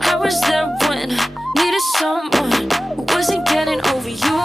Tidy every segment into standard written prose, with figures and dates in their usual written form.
I was there when I needed someone who wasn't getting over you.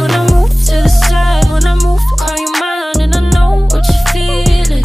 When I move to the side, when I move, call you mine, and I know what you're feeling.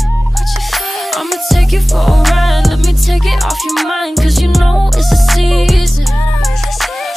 I'ma take you for a ride, let me take it off your mind, cause you know it's a season.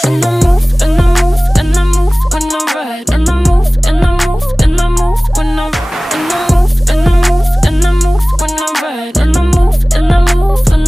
And I move, and I move, and I move when I ride, and I move, and I move, and I move when I ride, and I move, and I move, and I move when I ride, and I move, and I move when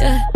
yeah.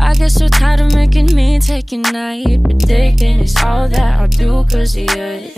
I get so tired of making me take a night, predicting it's all that I'll do cause of you.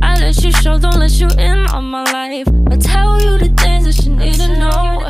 I let you show, don't let you in on my life. I tell you the things that you need to know.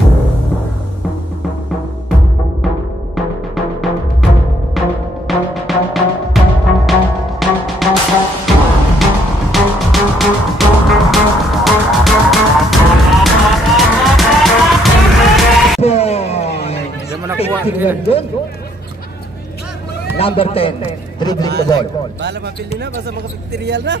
Number 10, dribbling the ball. Bala mapili na, basta makapipirial na.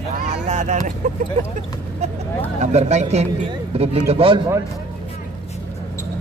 Bala na. Number 19, dribbling the ball.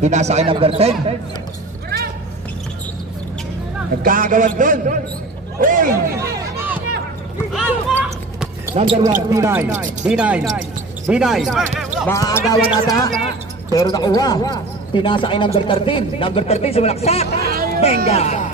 Pinasa kay number 10. Nagkakagawad doon. Uy! Number 1, D9. Maaagawan ata. Pero nakuha. Pinasa kay number 13. Number 13, sumalaksak. Benga!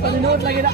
Palinod lagi na.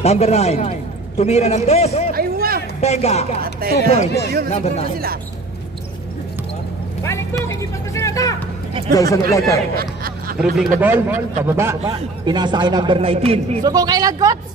Number 9, tumira ng dos. Benga, 2 points. Number 9. Balik mo, hindi pa sila ta. Jason Leiter, dribbling the ball, pababa, pinasa kay number 19. Sugo kay Lagots.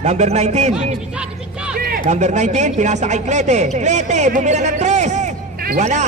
Number 19. Number 19, pinasa kay Clete. Clete, bumila ng 3. Wala.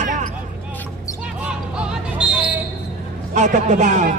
Out of the bounds.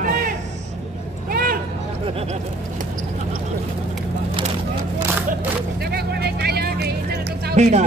B9.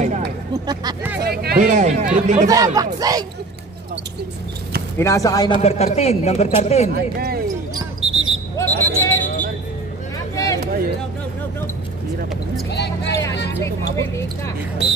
Dribbling the ball. Pinasa kay number 13. Number 13.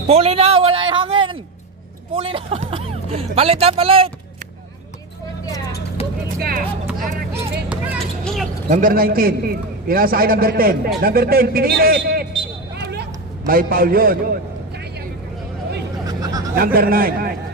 Puli na, wala yung hangin. Puli na. Palit na, palit. Number 19. Pinasa kay number 10. Number 10, pinilit. May foul yun. Number 9.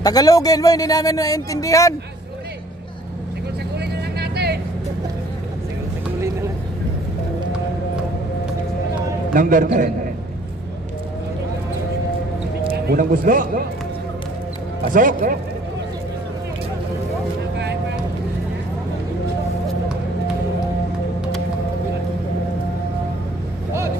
Tagalogin mo, hindi namin naintindihan. Saguli na lang natin. Number 10. Unang guslo. Pasok.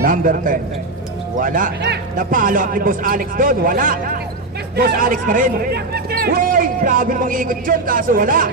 Number 10. Wala. Napalo ni Boss Alex doon. Wala. Boss Alex pa rin. Uy! Grabe mong ikot yun. Kaso wala.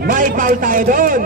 May foul tayo doon.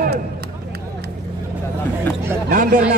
Number 9.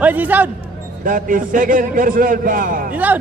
Oy, Jason! That is second personal foul. Jason!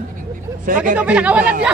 Second Bakit pinakawalan niya?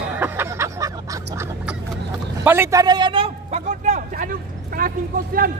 Palitan na yan, no? Pagod na! Sa anong kalating cost yan?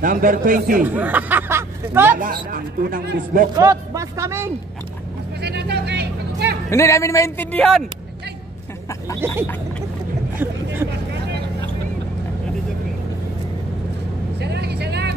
Number 20. Wala ang unang misbok. Coach, bus coming! Hindi namin maintindihan! Isa lang.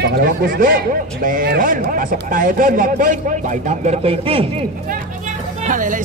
Pangalawang guslo. Meron. Pasok tayo doon. 1 point by number 20.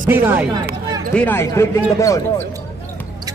D9. D9 dribbling the ball.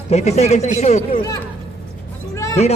20 seconds to shoot. D9.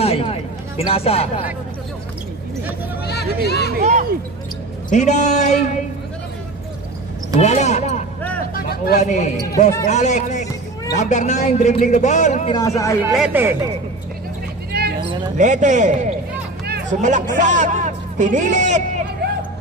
Pinasa. D9. Wala. Makuha ni Boss Alex. Number 9, dribbling the ball. Pinasa ay Lete. Lete. Sumalaksak. Pinilit.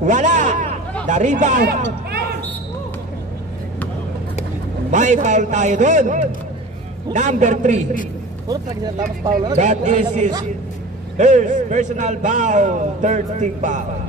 Wala. Na-rebound. May foul tayo dun. Number 3. That is his first personal foul. Third team foul.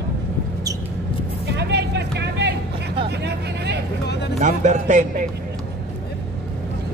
Number 10.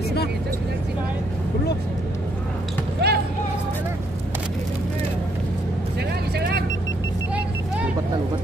Isa lang. Lubat na, lubat.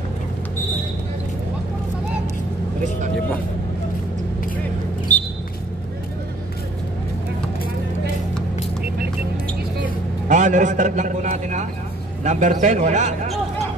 Iya pa. Na-restart lang po natin ha. Number 10, wala.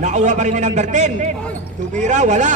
Nakuha pa rin ni number 10. Tumira, wala.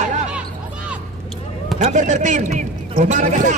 Number 13, Umaragasa.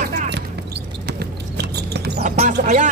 Papasok kaya.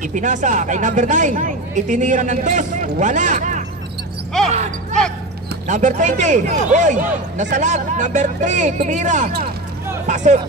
Ipinasa kay number 9. Itinira ng dos, wala. Number 20, uy, nasalag. Number 3, tumira. Pasok.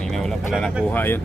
May wala pala nakuha yun.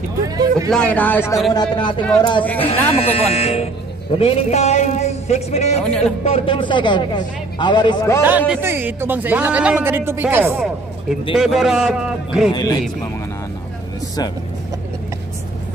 Good lang, inaayos na muna natin ang ating oras. Magkukuhan. Remaining time, 6 minutes and 14 seconds. Our score Dan, dito eh. Ito bang sa ina. Kailangan magganito pikas. in favor of Great Highlights Team. mga nanak. Sir.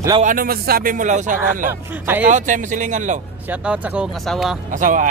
Law, ano masasabi mo Law sa kuan Law? Shout out sa imong silingan Law. Shout out sa kong asawa. Asawa,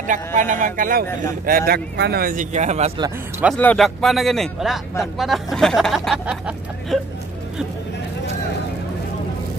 dakpa naman ka Law. Dakpa naman si ka Basla. Basla, dakpa na gani. Wala, takpa na.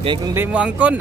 Kaya kung di mo angkon,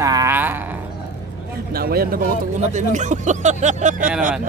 Nawayan na ba ko itong unat yung mga. kaya naman.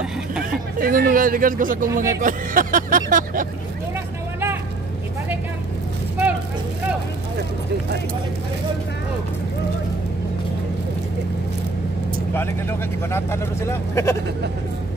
Tingnan mo nga, digas ko sa kong mga ko. Oras na wala. Ibalik ang score. Balik na daw kay Banatan na sila.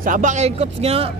Saba kay coach nga.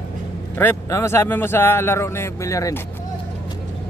Rep, ano masabi mo sa laro ni Villarin?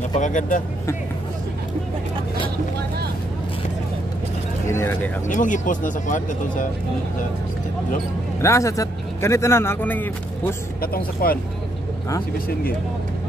Napakaganda. Hindi lagi ako. Hindi mong i-post na sa kuan katong sa blog. Nasa chat, ganito na ako nang i-push. Katong sa kuan. Ha? Si Bisengi.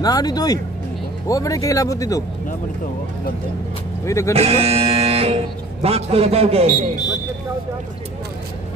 Na dito eh. O ba kay labot dito? Naman ito, love to. Uy, dagan dito. Back to the ball game.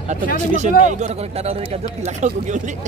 Atong exhibition kay Igor ako nagtanaw rin kadto tilakaw ko gyuli.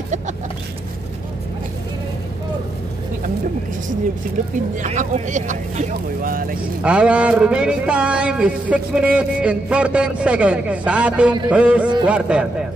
Ang damo kasi sinilupin niya. Oy, wala gini. Our remaining time is 6 minutes and 14 seconds sa ating first quarter.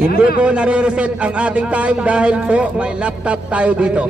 Hindi po nare-reset ang ating time dahil po may laptop tayo dito.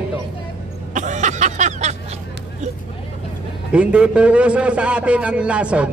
Hindi po uso sa atin ang lason.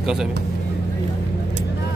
Ikaw sabi.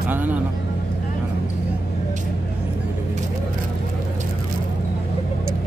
Ano.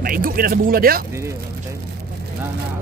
Maigo kita sa bula dia. Hindi.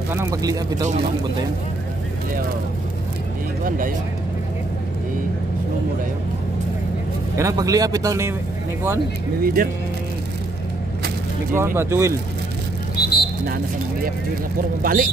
Kanang pagliap ito ang akong bantayan. Leo. Iguan dayo. Slow mo dayo. Kanang pagliap ito ni Kuan? Ni leader. Ni Kuan ba, Joel? Nana sa mga liap na puro mabalik.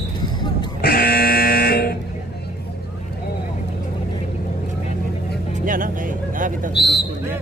Nya na kay nabit ang school niya.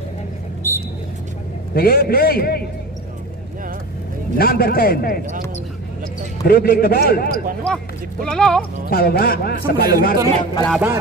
Sige, play! Nya. Number 10. Ang laptop. Dribbling the ball. Ulala. Pababa sa baluarte ng palaban.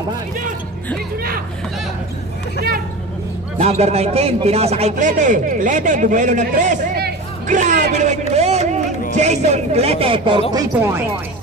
Number 19, pinasa kay Clete. Clete, bumuelo ng 3. Grabe naman yun! Jason Clete for 3 points.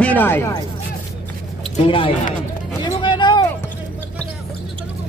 Pinay. Hindi mo kayo no.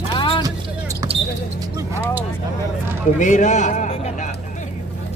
Yan. Tumira.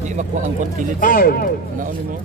Di makuha ang kontilit. Foul. Naon mo?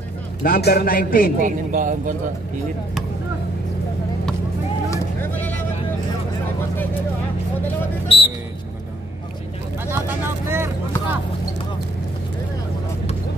Number 19. Pangin ba ang kon sa kilit?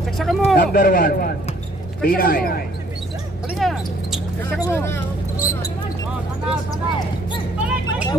Saksakan mo. Number 1. Pinay. Halika. Saksakan mo. 9.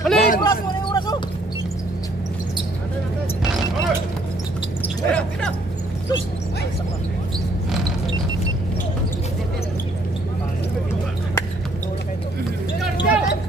Balik.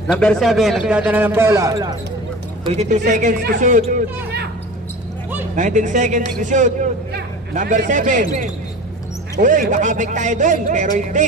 Number 7, nagdadala ng bola. 22 seconds to shoot. 19 seconds to shoot. Number 7. Uy, nakapik tayo doon, pero hindi.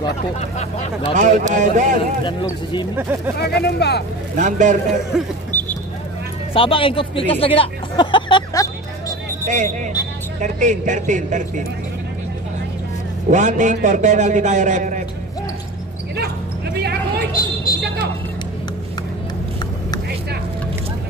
Guwapo. Foul tayo doon. Danlog si Jimmy. Ganun ba? Number Sabak ang coach Pikas lagi na. 13. One thing for penalty tayo, ref. Ino, nabiyaan mo, oy. Isa ko.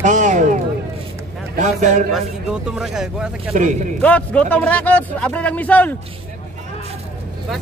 Foul. Number Gutom ra kay kuha sa 3. Coach, gutom ra coach. Abre ng misol.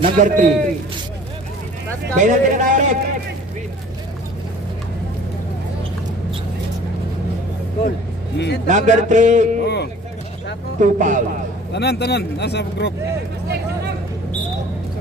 Number 3. Penalty na tayo, ref. Number 3. Oh. 2 foul. Tanan, nasa group.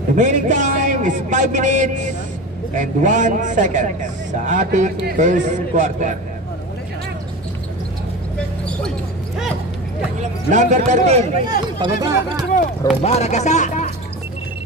Remaining time is 5 minutes and 1 second sa ating first quarter. Number 13, pababa, Romara Gasa,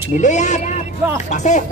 Niliyat, pasok,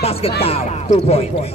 basket foul, 2 points.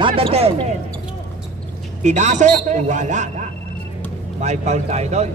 Number 10, pinasok, wala. May foul tayo doon.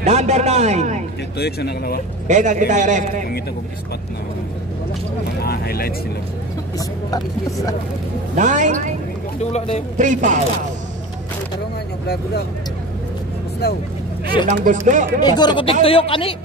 Number 9, Ito yung sa nakalawa. penalty tayo, ref. Pangita ko spot na mga highlights nila. 9, Tula na 3 fouls. Tarungan yung bravo lang. Gusto. Sunang gusto. Igor ko tiktuyok ani.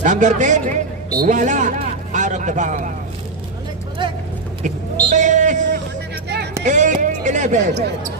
Number 10, wala. Out of the bounds. 8-11.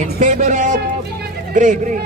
In favor of Green.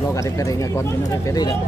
Lo ka referee nga kon na referee na.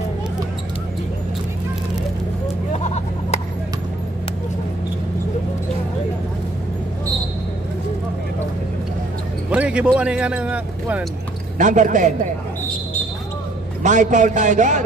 Wala kay kibuan ni nga kuan. Number 10. May foul tayo doon.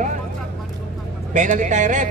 Penalty tayo, ref.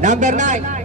Number 9.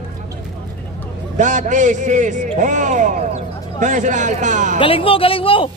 That is his fourth personal foul. Galing mo.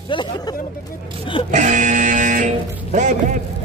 Ref,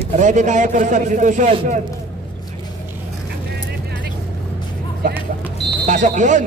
ready tayo for substitution. Pasok yun.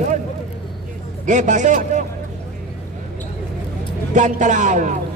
Okay, pasok. Gantalaw.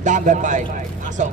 Number 5. Pasok.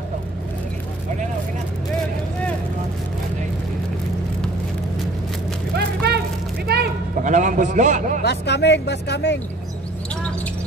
Pangalawang buslo. Bas coming.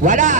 Wala.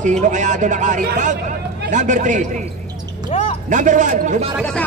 Sino kaya doon naka-rebound? Number 3. Number 1. Lumaragasa.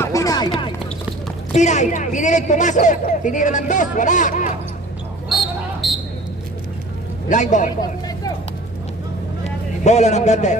Pinay. Pinilit pumasok. Tinira ng 2. Wala. Line ball. Bola ng Gante.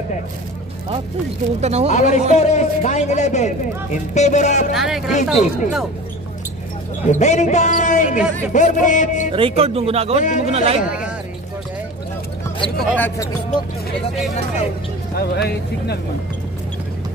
Our score is 9-11 in favor of Green Team. Remaining time is 4 minutes. Record mong ginagawa, di mo live. Ay, signal man.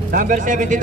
Number 72.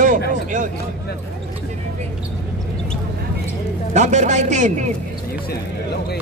Number 19. Ayusin. Okay.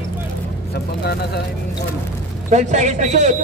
Sabang ka na sa imong phone. 12 seconds to shoot.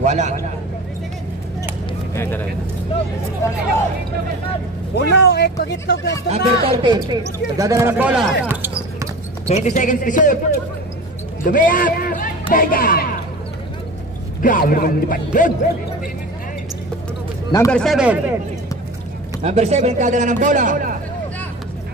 Wala. Kaya tara. Number 30. Nagdadala ng bola. 20 seconds to shoot. Lumiyap. Tenga. Grabe naman lipad yun. Number 7. Number 7. Nagdadala ng bola.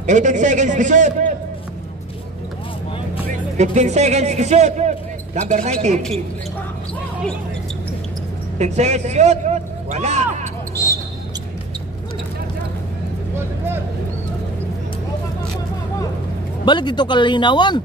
18 seconds to shoot. 15 seconds to shoot. Number 19. 10 seconds to shoot. Wala. Balik dito kalinawan.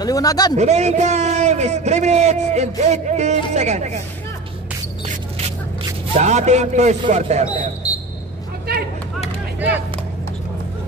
Kaliwanagan. Remaining time is 3 minutes and 18 seconds. Sa ating first quarter.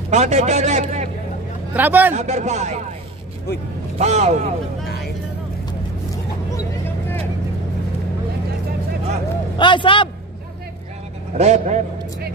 Counter down left. Travel! Number 5. Foul. Ay, sab! Rep.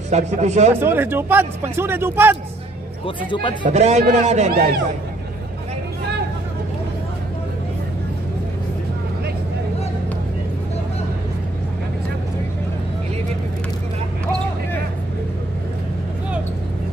Substitution. Pagsunod, Jupads! Pagsunod, Jupads! Coach sa Jupan. Padarayan muna natin, guys.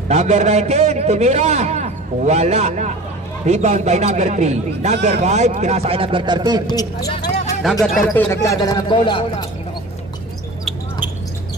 Number 19, tumira. Wala. Rebound by number 3. Number 5, pinasa kay number 13. Number 13, nagdadala ng bola.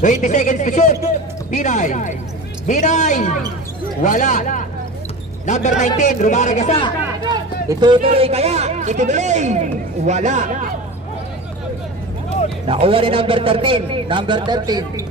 20 seconds to shoot. Binay. Binay. Wala. Number 19, Rumaragasa. Itutuloy kaya. Ituloy. Wala. Nakuha ni number 13. Number 13.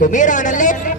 Tumira ng left.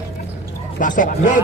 Pasok yun.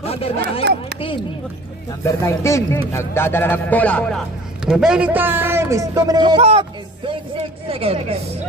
Number 19. Number 19. Nagdadala ng bola. Remaining time is 2 minutes and 26 seconds.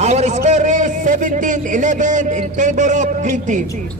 Our score is 17-11 in favor of Green Team.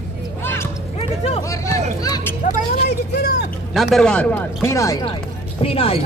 Number 1, Pinay. Pinay.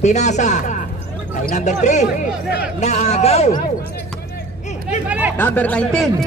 Pinasa. Ay number 3, Naagaw. Number 19.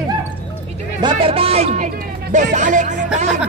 Number 9, Boss Alex Tag.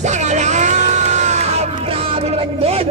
Sakalam! Grabe naman yun!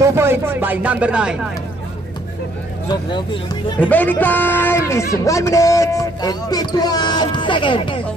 2 points by number 9. Remaining time is 1 minute and 51 seconds.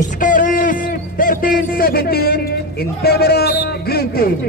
Score is 13-17 in favor of Green Team.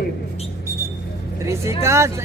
3 seconds.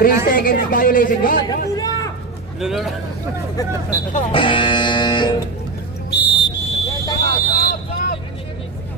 3 seconds violation ba?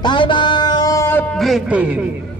Time out Green Team.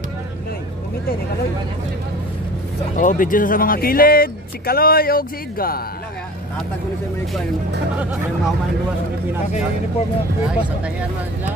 Oh, video sa mga kilid. Si Kaloy o si Edgar. Natag ko na siya may kuha. May mahuman luwas sa Pilipinas. Okay, uniform mo. Ay, sa tahiyan mo sila.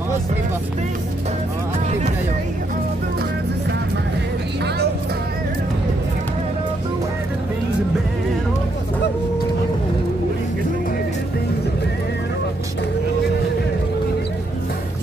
Mga sleep. Mga active kayo.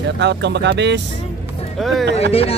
Shout out kang Bakabis. Hindi na.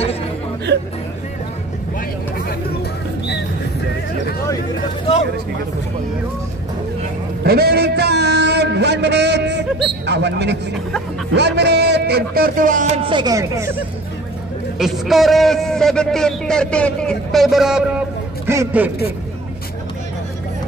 Remaining time 1 minute. 1 minute. 1 minute and 31 seconds. Score is 17-13 in favor of Green Team.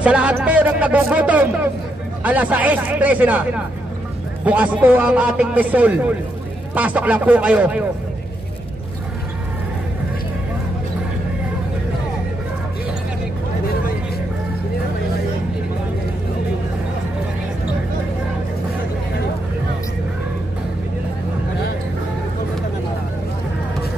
Sa lahat po ng nagugutom, alas 6:13 na. Bukas po ang ating misol. Pasok lang po kayo.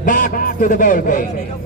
Back to the ball game.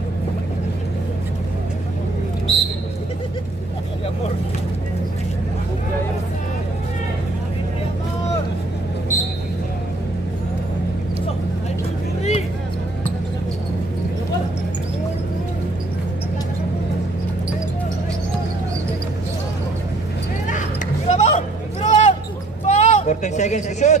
Seconds to shoot.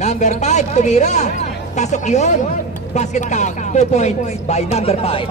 Number 5, tumira. Pasok yun. Basket count, 2 points by number 5.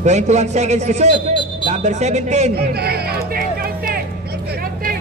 "21 seconds to shoot. Number 17.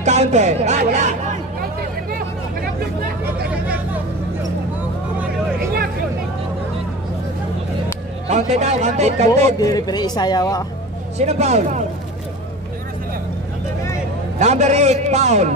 Counter. Wala. Counted daw, counted. Pero isayawa. Sino foul? Number 8, foul.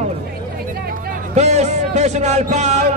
First personal foul.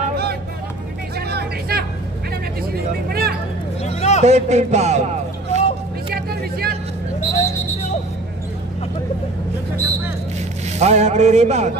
13 foul. Ay, nagre-rebound.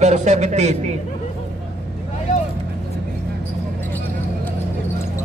Number 17.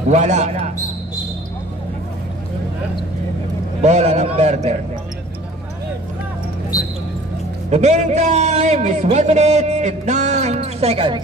Wala. Bola ng Verde. The remaining time is 1 minute and 9 seconds.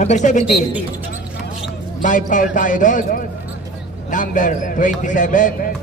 Number 17. May foul tayo doon. Number 27.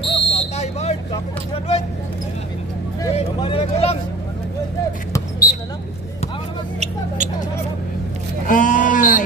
Ay!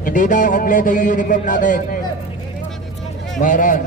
Hindi daw kompleto yung uniform natin. Meron.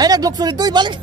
Ay, naglukso nito, ibalik.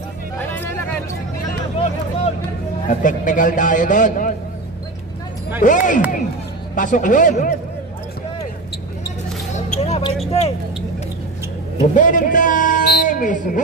Na-technical tayo doon. Uy! Pasok yun! The remaining time is 1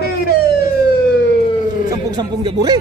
minute! Sampung-sampung jaburi.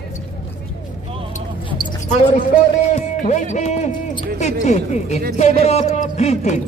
Our score is 20-50 in favor of Green Team.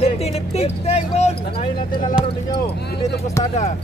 Lifting, gol! Tanayin natin ang laro ninyo. Hindi ito pastada.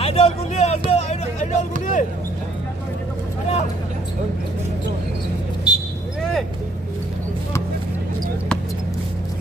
Idol guli! Idol guli!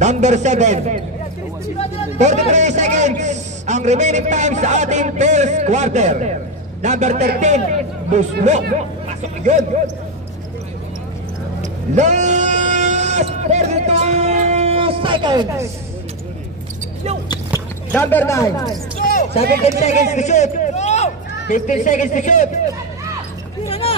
Number 7. 43 seconds ang remaining time sa ating first quarter. Number 13. Buslo. Pasok yun. Last 42 seconds. Number 9. 17 seconds to shoot. 15 seconds to shoot.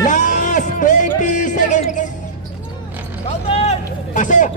Last 20 seconds. Pasok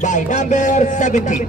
by number 17.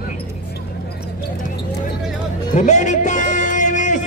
Remaining time is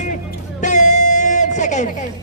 10 seconds.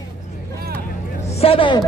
7,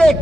6,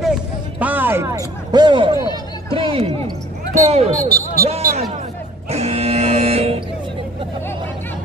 5, 4, 3, 2, 1.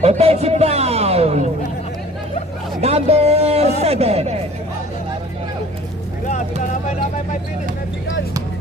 Offensive foul. Number 7. Sila lamay, 5 minutes, 5 seconds.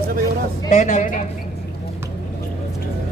Sabay oras. Penalty.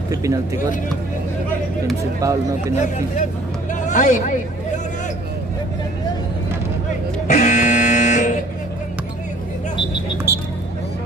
Ito penalty ko. Offensive foul, no penalty. Ay.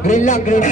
Green lang, green.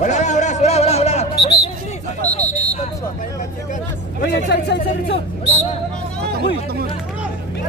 Wala na, oras, wala. Uy, side. Uy,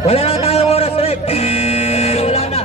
Wala na tayong oras, Rek. Wala na.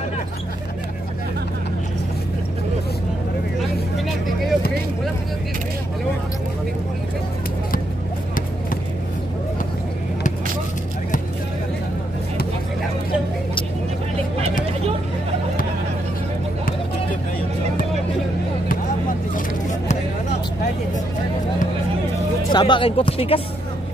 Saba kay Coach Pikas.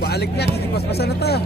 Balik niya, hindi pas-pasan na ta.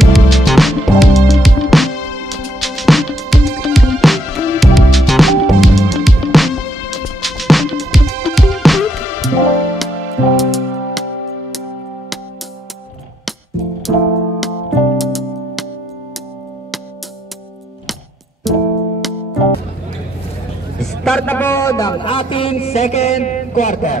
Start na po ng ating second quarter.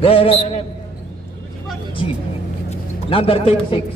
Derek G, number 36.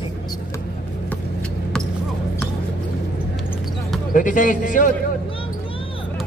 20 seconds to shoot.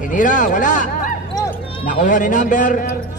Tinira, wala. Nakuha ni number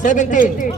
17.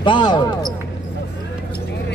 Foul.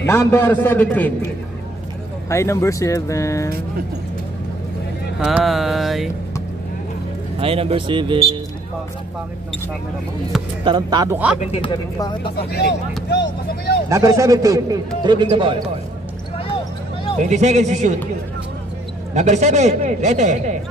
Number 17. Hi, number 7. Hi. Hi, number 7. Tarantado ka? 17. Number 17. Dribbling the ball. 20 seconds to shoot. Number 7. Lete.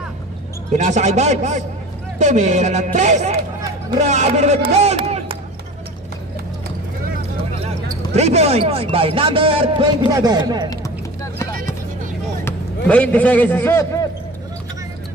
Pinasa kay Barks. Tumira ng 3. Grabe naman goal! 3 points by number 27. 20 seconds to shoot.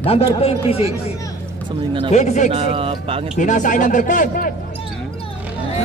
Number 26. 26. Pinasa kay number 10.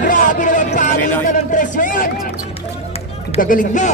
Grabe naman pangin na ng 3 yun. Gagaling nyo.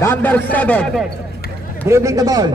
Number 7. Dribbling the ball.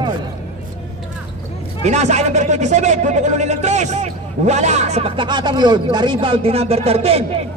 Pinasa kay number 27. Pupukululin ng 3. Wala. Sa pagkakataong yun, na-rebound ni number 13.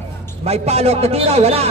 May palok na tira. Wala.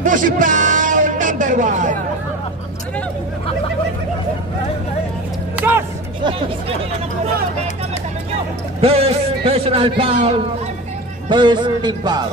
Pushing foul number 1. First personal foul. First team foul.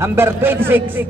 Number 26.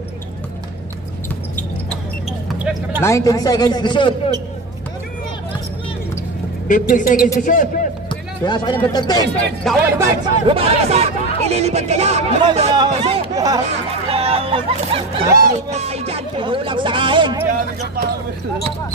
19 seconds to shoot. 15 seconds to shoot. Pinasa ka ng bertagting. Nakuha ni Barnes. Rumakasa. Ililipad kaya. Pasok. Patay dyan. Pinulang sa kain.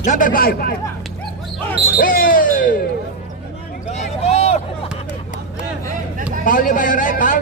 Number 5. Foul niya ba yun, right? Foul?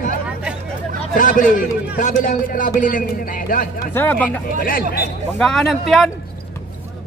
Traveling. Traveling lang tayo doon. Sir, banggaan ng tiyan.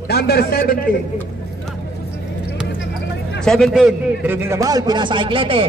Number 17. 17. Dribbling the ball. Pinasa kay Clete.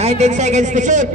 19 seconds to shoot.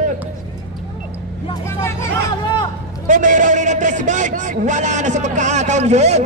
Mayroon rin ang 3 marks. Wala na sa pagkakataon yun.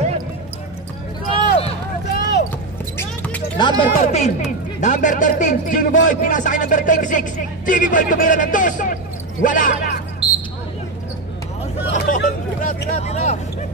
Number 13. Number 13. Jimmy Boy. Pinasa kay number 26. Jimmy Boy tumira ng 2. Wala.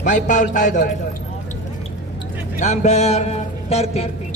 May foul tayo doon. Number 13.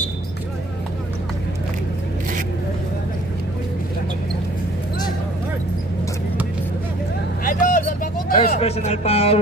First personal foul,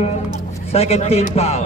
second team foul.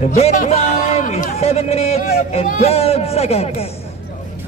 The remaining time is 7 minutes and 12 seconds.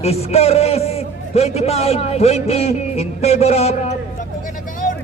The score is 25-20 in favor of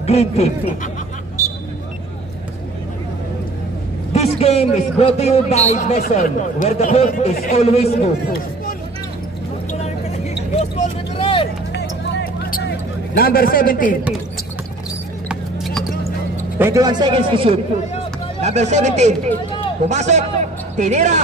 Green Team. This game is brought to you by Mason, where the hoop is always moved. Number 17. 21 seconds to shoot. Number 17. Pumasok. Tinira.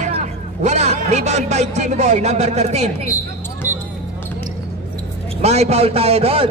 Wala. Rebound by Jimmy Boy. Number 13. May foul tayo doon.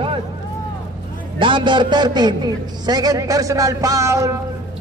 Number 13. Second personal foul.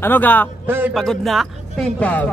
Ano ga? Third Pagod na? team foul.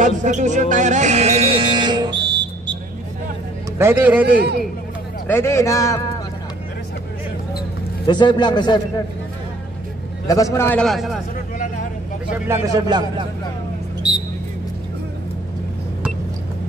Substitution tayo rin. Ready na. Reserve lang, reserve. Labas mo na kayo, labas. Reserve lang.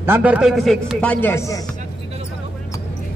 Number 26, Banyes.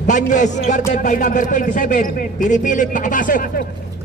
Banyes, guarded by number 27. Pinipilit, makapasok.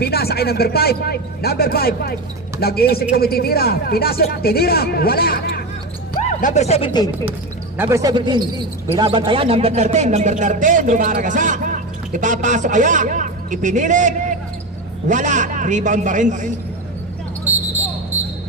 Pinasa kay number 5. Number 5. Nag-iisip kung ititira. Pinasok, tinira, wala. Number 17. Number 17. Binabantayan, number 13. Number 13, rumaragasa. Ipapasok kaya. Ipinilit. Wala. Rebound ba rin?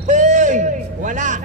Uy! Wala.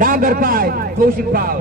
Number 5, closing foul.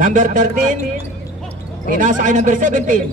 Number 13, pinasa kay number 17.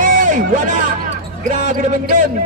Hey, wala! Grabe naman yun.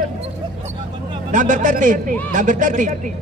Number 13, number 13.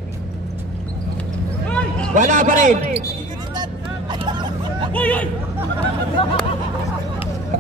Wala pa rin.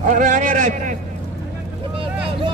Alright.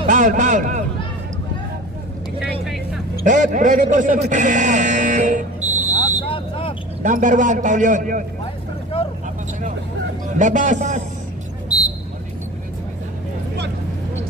Foul. Ready for substitution. Number 1, foul yun. Labas.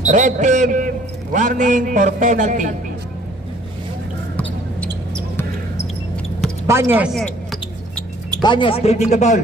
Red team, warning for penalty. Banyes dribbling the ball.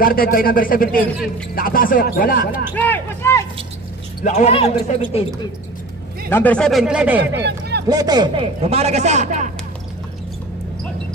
Guarded by number 17. Nakapasok, wala. Lakuha ng number 17. Number 7, Clete. Bumaragasa.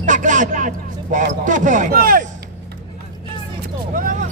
Taklat. For 2 points.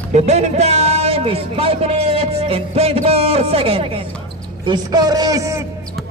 The remaining time is 5 minutes and 24 seconds. The score is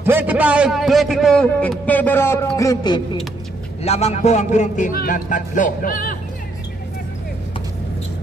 25-22 in favor of Green Team. Lamang po ang Green Team ng 3.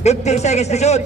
15 seconds to shoot.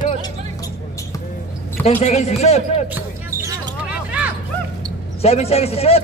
10 seconds to shoot. 7 seconds to shoot.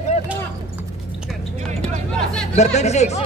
Number 26. 17.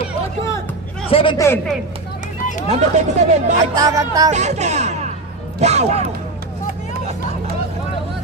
Number 27. Agtag. Down.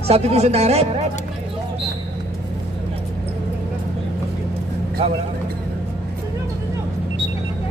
Substitution tayo, Red.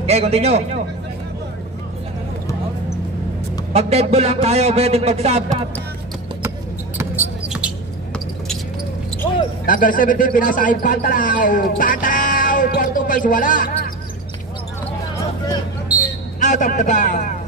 Okay, continue. Pag dead ball lang tayo, pwedeng mag-sub. Number 17, pinasa kay Pataw. For 2 points, wala. Out of the bounds.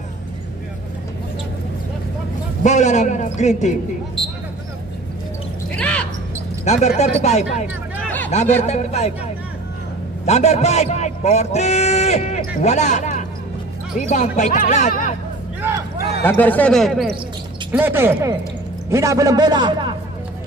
Bola ng Green Team. Number 35. Number 5 for 3. Wala. Rebound by Taklat. Number 7. Clete. Hinabol ang bola.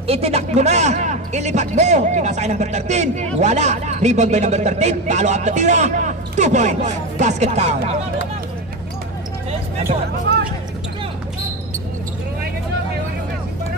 Itinak mo na. Ilipat mo. Pinasa number 13. Wala. Rebound by number 13. Follow up na tira. 2 points. Basket count.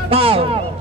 Foul.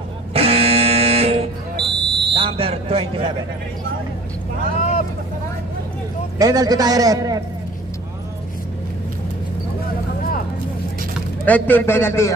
Number 27. Penalty tayo, Red. Red team penalty.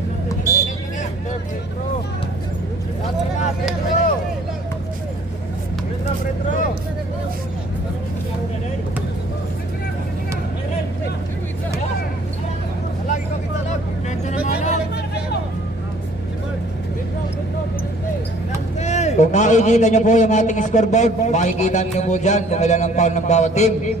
Kung makikita nyo po yung ating scoreboard, makikita nyo po dyan kung ilan ang foul ng bawat team.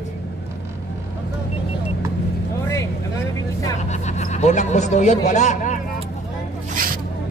Unang gusto yun, wala.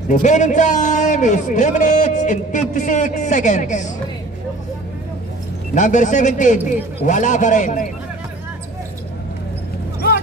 The remaining time is 3 minutes and 56 seconds. Number 17, wala pa rin.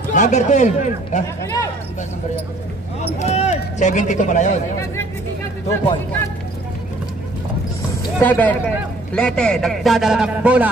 Number 12, 72 pala yun. 2 points. 7, Lete, nagdadala ng bola.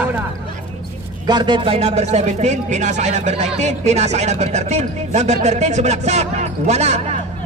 Guarded by number 17, pinasa kay number 19, pinasa kay number 13. Number 13, sumalaksak, wala.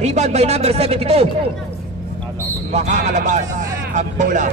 Rebound by number 72. Makakalabas ang bola.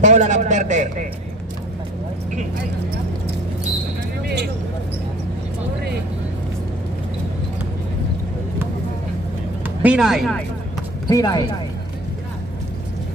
Bola ng Verde. Binay.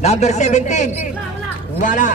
Number 17. Wala.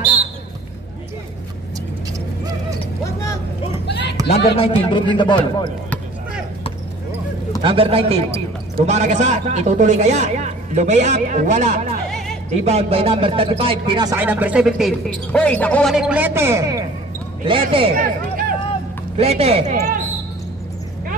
Number 19, dribbling the ball. Number 19. Tumaragasa, itutuloy kaya. Lumay-up, wala. Rebound by number 35, pinasa kay number 17. Hoy, nakuha ni Lete.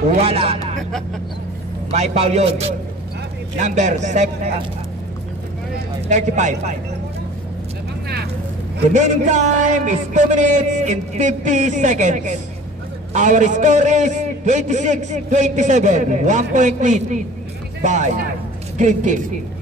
Wala. May foul yun. Number 35. Remaining time is 2 minutes and 50 seconds. Our score is 26-27. 1 point lead by Green Team.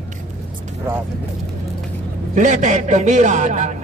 Lete tumira ng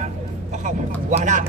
wala.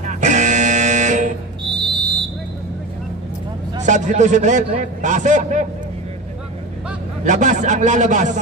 Substitution rep. Pasok. Labas ang lalabas.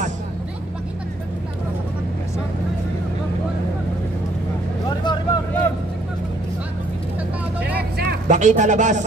Bakita labas.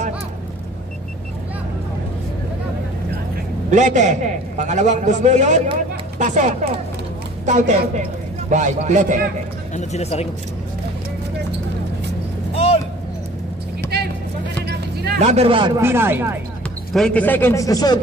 Lete, pangalawang gusto yun. Pasok. Counter by Lete. Ano sila sa ring? Number 1, Pinay. 20 seconds to shoot.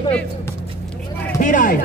Pinay.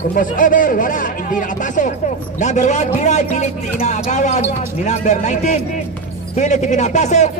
Kumos over, wala, hindi nakapasok. Number 1, Pinay, pilit inaagawan ni number 19. Pilit pinapasok.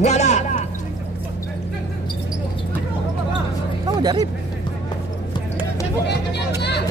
Wala. Oh, dari.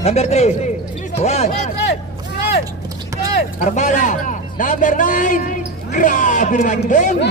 Number 3, 1. Armala. Number 9. Grabe naman yun.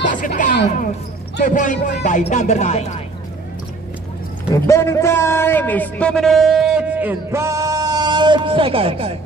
Basket count. 2 points by number 9. The burning time is 2 minutes and 5 seconds.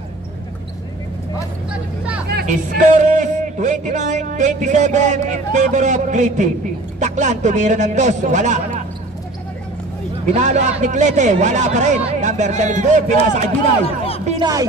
Score is 29-27 in favor of Green Team. Taklan, tumira ng dos, wala. Pinalo at Niklete, wala pa rin. Number 74, pinasa kay Binay.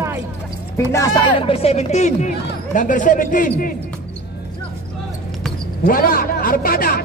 Pinasa kay number 17. Number 17. Wala, Arpada.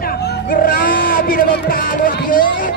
Grabe naman talo yun.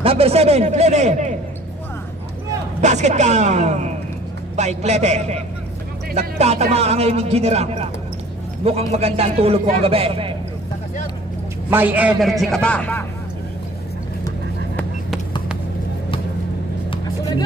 Number 7, Klete. Basket count by Klete. Nagtatama ka ngayon ni Ginera. Mukhang maganda ang tulog ko kagabi. May energy ka pa.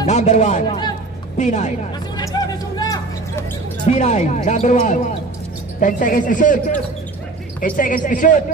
Number 1, Pinay. Pinay, number 1. 10 seconds to shoot. 8 seconds to shoot.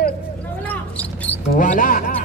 Wala.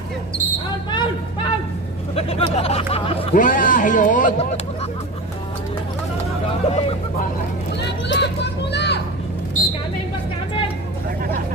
Wala, yun.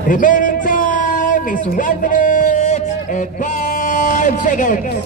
Remaining time is 1 minute and 5 seconds.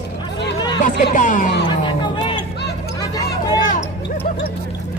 Basket count.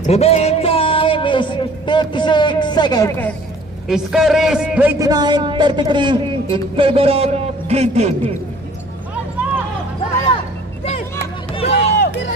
Remaining time is 56 seconds. Score is 29-33 in favor of Green Team.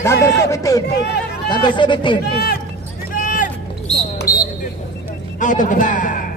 Number 17. Number 17. Out of the bag.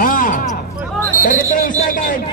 Ah, 33 seconds.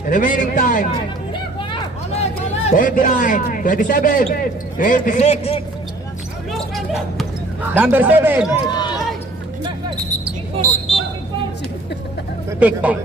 Remaining time. 29, 27, 26. Number 7. Pick ball.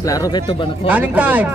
Klaro ba ito ba? Running time.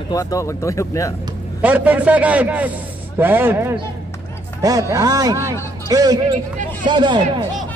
Nakuha to, magtuyok niya. 14 seconds. 12, 10, 9, 8, 7,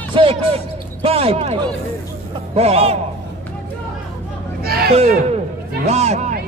6, 5, 4, 2, 1.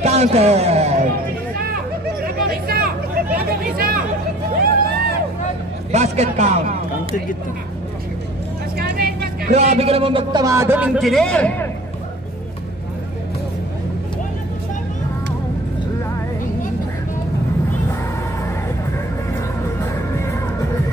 Counted. Basket count. Counted gitu. Grabe ka naman magtama doon, engineer.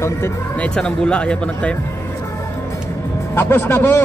Counted. Naitsa ng bula, ayaw pa nag-time. Tapos na po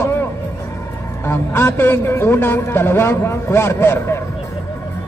ang ating unang dalawang quarter.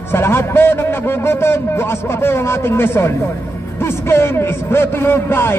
Sa lahat po ng nagugutom, bukas pa po ang ating mesol. This game is brought to you by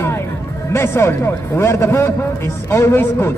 Mesol, where the food is always good.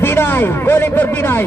Binay, calling for Binay.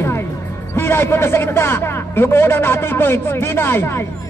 Binay punta sa gitna. Yung unang na 3 points. Binay.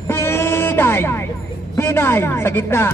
Binay. Binay sa gitna.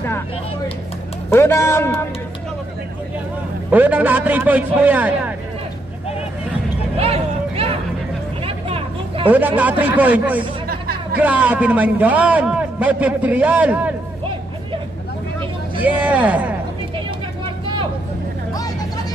Unang na 3 points po yan. Unang na 3 points. Grabe naman yun. May 50 real. Yeah.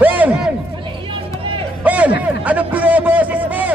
Hey! Hey! Anong binoboses mo?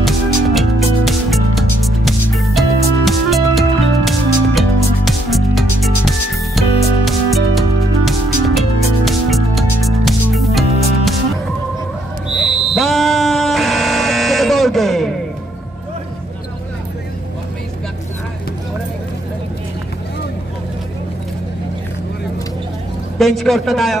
Change court na tayo.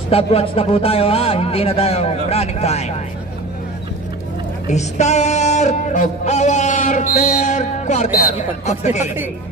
Stopwatch na po tayo ha. Hindi na tayo running time. Start of our third quarter of the game.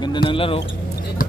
Ganda ng laro.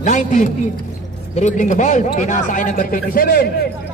19. Dribbling the ball. Pinasa kay number 27.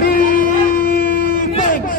3 points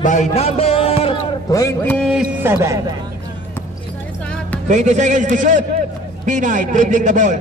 by number 27. 20 seconds to shoot. Binay dribbling the ball.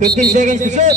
15 seconds to shoot.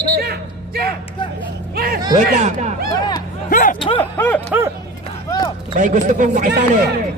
Wait lang. May gusto pong makisali.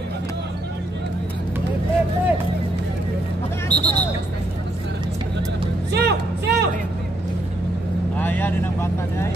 Ayan din ang bata niya.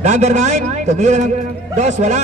Number 9, tumira ng dos, wala.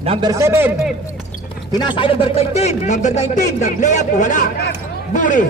Number 7, pinasa kay number 19. Number 19, nag-layup, wala. Buri.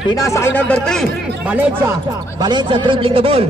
Pinasa kay number 3, Valencia. Valencia dribbling the ball.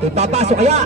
Ipapasok kaya.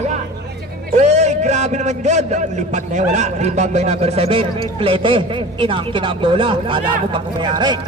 Uy, grabe naman yun. Lipat na yun, wala. Rebound by number 7, Clete. Inangkin ang bola. Kala mo pa pumayari.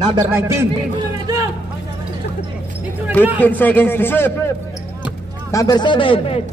Number 19. 15 seconds to shoot. Number 7.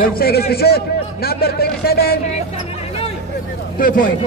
12 seconds to shoot. Number 27. 2 points.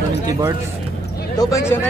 20 boards. 2 points yun.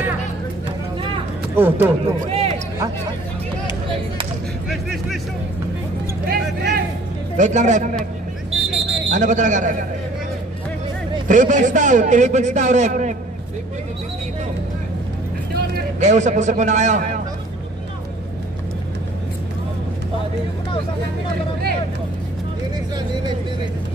Oh, 2. Ha? Wait lang, rep. Ano ba talaga, rep? 3 points daw. 3 points daw, rep. Kaya usap-usap muna kayo.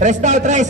Tres daw, tres.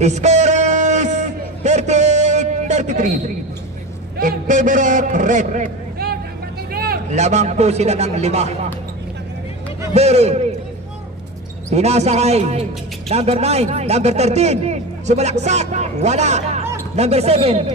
Score is 38-33 in favor of red. Lamang po sila ng 5. Buri. Pinasa kay number 9, number 13. Sumalaksak. Wala. Number 7.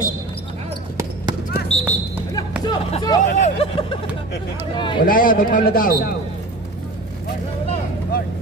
Wala yan. May foul na daw.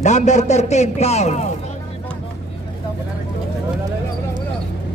Number 13, foul.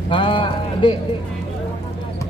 Hindi.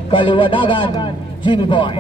Kaliwanagan, Jimmy Boy.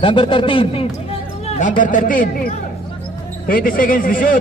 Number 13. Number 13. 20 seconds to shoot.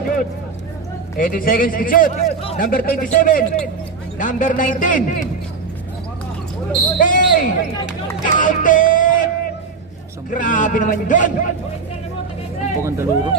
18 seconds to shoot. Number 27. Number 19. Hey! Counted! Grabe naman yun! Bukan daluro.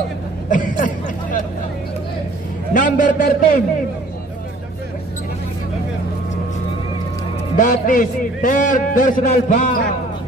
Number 13. That is third personal foul.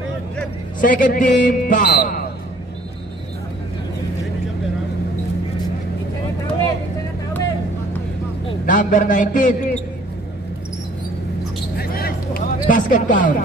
Second team foul. Number 19. Basket count.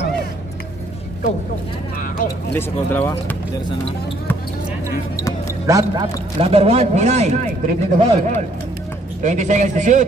Bilis ako dalawa. Dari sana. Number 1, Pinay. Dribbling the ball. 20 seconds to shoot.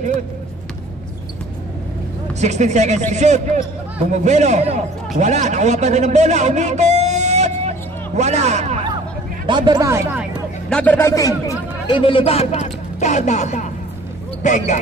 16 seconds to shoot. Bumubelo. Wala. Nakuha pa din ng bola. Umikot. Wala. Number 9. Number 19. Inilibag. Tarna. Benga.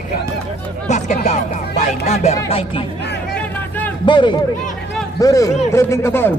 Basket count by number 19. Buri. Buri. Dribbling the ball.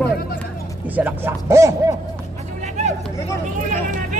Isa lang sa. Oh!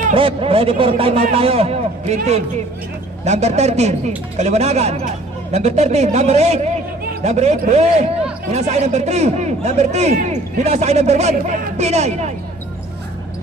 Rep, ready for timeout tayo. Green team. Number 13. Kaliwanagan. Number 13. Number 8. Number 8. Eh. Binasa kay number 3. Number 3. Binasa kay number 1. Pinay.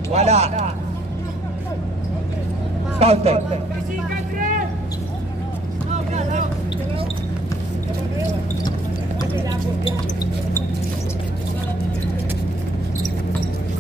Wala. Counted.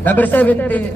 Number 17.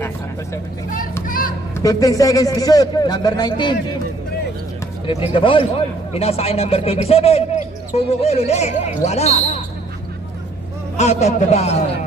15 seconds to shoot. Number 19. Dribbling the ball. Pinasa kay number 27. Pumukul ulit. Wala. Out of the bound.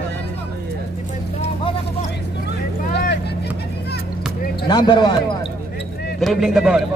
Number 1. Dribbling the ball.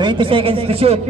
20 seconds to shoot.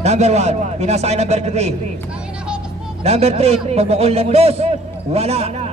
Number 1. Pinasa kay number 3. Number 3. Pumukul ng dos. Wala.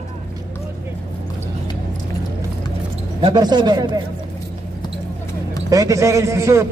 Number 7. 20 seconds to shoot.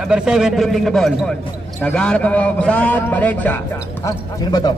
Number 7, dribbling the ball. Naghahanap ng mga pasad, Valencia. Ha? Sino ba to?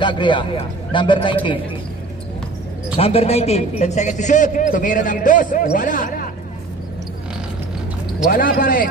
Lagria. Number 19. Number 19, 10 seconds to shoot. Tumira ng dos. Wala. Wala pa rin.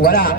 Wala.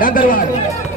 Number 1.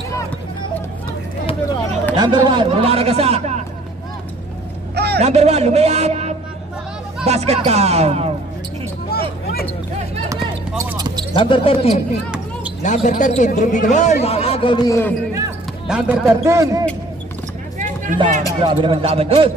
Number 1, Lumaragasa. Number 1, lumayap. Basket count. Number 13. Number 13, dribbling the ball. Nakagaw ni number 13. Grabe naman daman doon.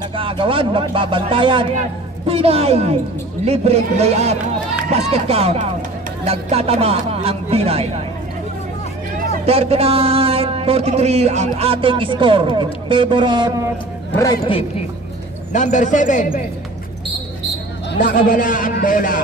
Nag-aagawan, nagbabantayan. Pinay. Libre layup. Basket count. Nagtatama ang Pinay. 39-43 ang ating score in favor of red team. Number 7, nakabala ang bola.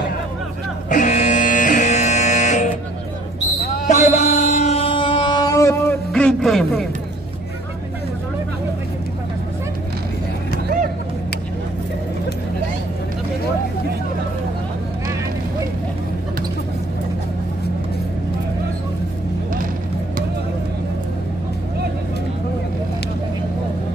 Time out, green team.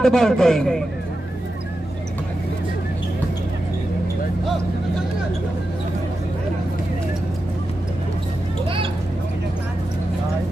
to the ball game.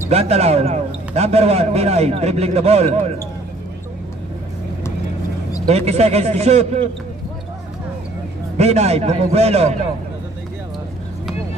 Gantalaw, number 1, Pinay, dribbling the ball. 20 seconds to shoot. Pinay, bumubuelo.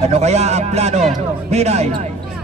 Ano kaya ang plano? Pinay,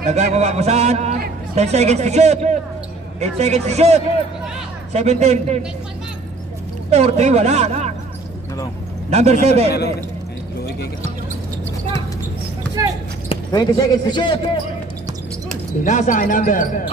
nagagawa mo saan? 10 seconds to shoot. 8 seconds to shoot. 17. 4-3, wala. Number 7. 20 seconds to shoot. Nasa ay number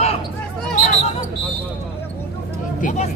18.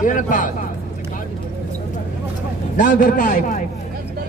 Yun ang foul. Number 5.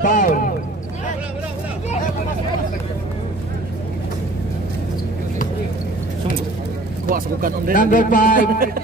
Foul. Number 5.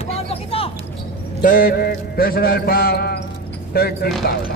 Third personal foul. Third team foul.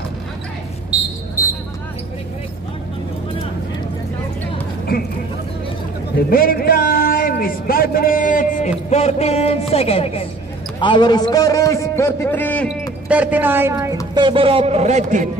Remaining time is 5 minutes and 14 seconds. Our score is 43-39 in favor of red team.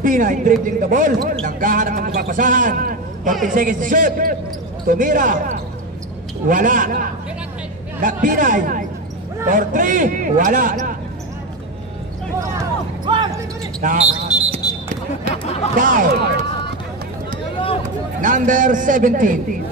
Pinay dribbling the ball. Nagkahanap ng mapapasahan. 14 seconds to shoot. Tumira. Wala. Na Pinay. For 3. Wala. Na foul. Number 17.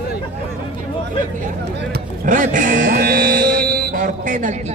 Red for penalty.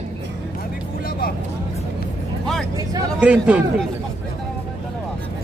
Green team.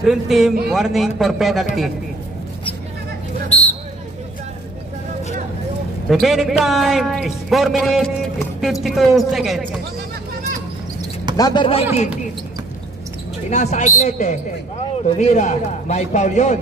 Green team warning for penalty. Remaining time is 4 minutes and 52 seconds. Number 19. Pinasa kay Clete. Tumira. May foul yun.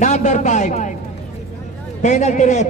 Number 5. Penalty red.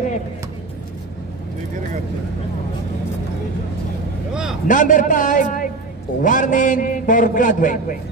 Number 5. Warning for graduate.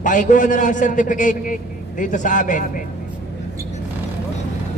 Pakikuha na lang certificate dito sa amin.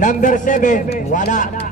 Number 7. Wala.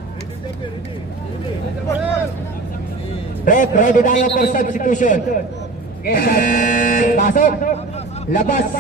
Ref, ready tayo for substitution. Okay, pasok. Labas.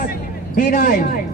Pinay.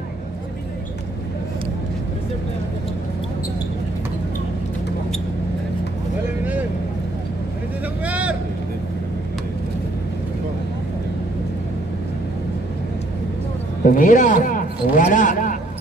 Tumira, wala.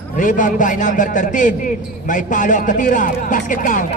Rebound by number 13. May follow-up na tira. Basket count.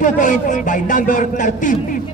2 points by number 13.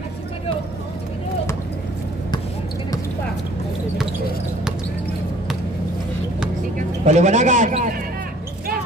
Paliwanagan.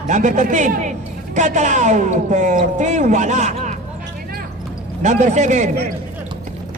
Number 13. Katalaw for 3. Wala. Number 7.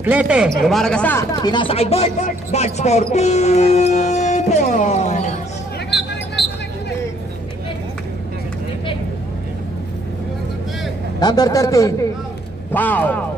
Clete. Lumaragasa. Pinasa kay Bart. Bart for 2 points. Number 13. Foul.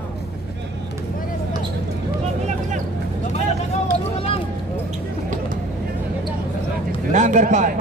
Number 5.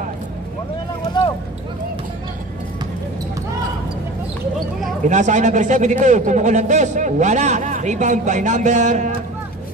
Pinasa kay number 72. Pumukul ng dos. Wala. Rebound by number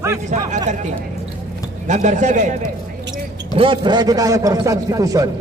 13. Number 7. Ref, ready tayo for substitution.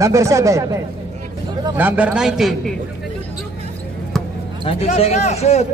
Number 7. Number 19. 19 seconds to shoot.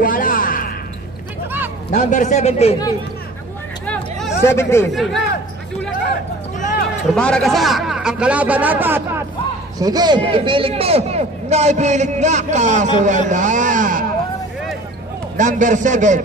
Wala. Number 17. 17. Rumaragasa. Ang kalaban dapat. Sige, ipilit mo. Naipilit nga. Kaso wala. Number 7.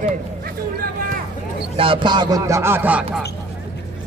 Napagod na ata.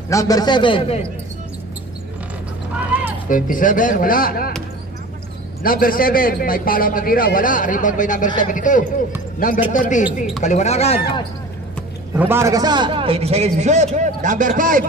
Number 7. 27. Wala. Number 7, may follow-up na tira, wala. Rebound by number 72. Number 13, paliwanagan. Rumaragasa, 20 seconds to shoot. Number 5,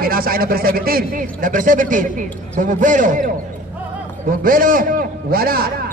pinasa kay number 17. Number 17, bumubuelo. Bumubuelo, wala.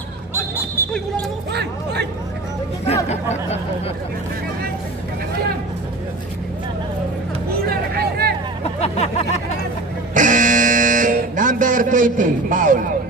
Number 20, foul.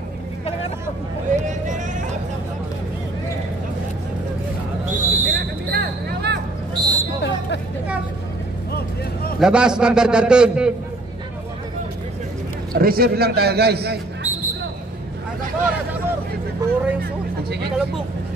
Labas number 13. Receive lang tayo guys.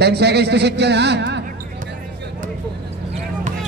10 seconds to shoot yan ha.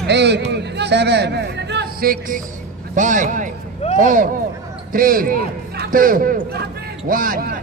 8, 7, 6, 5, 4, 3, 2, 1.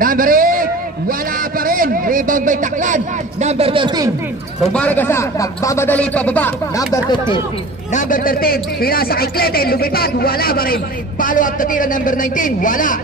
Number 8, wala pa rin. Rebound by Taclan. Number 13, Rumaragasa, nagbamadali pababa. Number 13. Number 13, pinasa kay Clete, lumipad, wala pa rin. Follow up na tira, number 19, wala.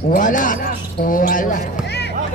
Wala. Wala.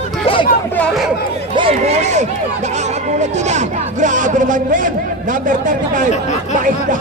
Hoy! Grabe! Hoy! Hoy! Nakakagulat sila! Grabe naman yun! Number 35, Paisa.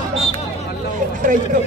Aray ko.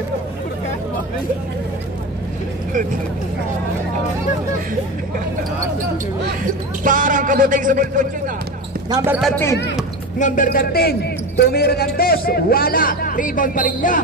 Parang kabuting sumikot yun ah. Number 13. Number 13. Tumira ng dos. Wala. Rebound pa rin niya.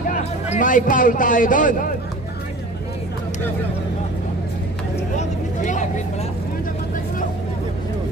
May foul tayo doon.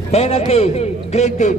Penalty. Green team.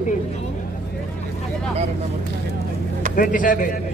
27.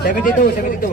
72.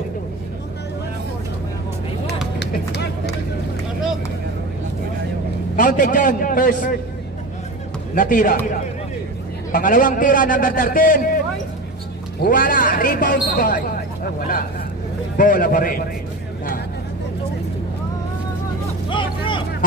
Counted John, first natira. Pangalawang tira, number 13. Wala, rebound by. Oh, wala. Bola pa rin.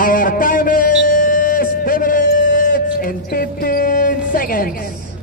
Our time is 2 minutes and 15 seconds.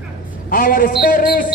Our score is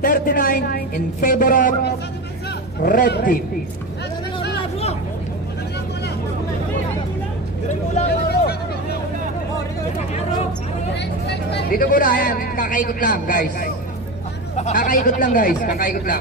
48-39 in favor of red team. Dito muna yan, kakaikot lang guys. Kakaikot lang guys, kakaikot lang.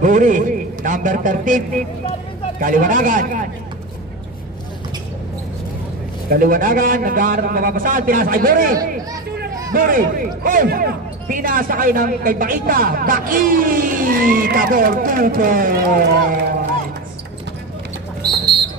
Buri, number 13. Kaliwanagan. Kaliwanagan, naghaharap ng mapapasal, pinasa kay Buri. Buri, oh! Pinasa kay Bakita. Bakita for 2 points.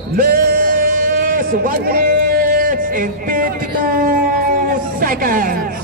Less 1 minute and 52 seconds.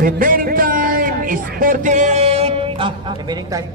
Remaining time is 48. Remaining time.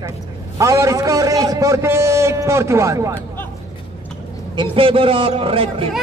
Our score is 48-41 in favor of red team.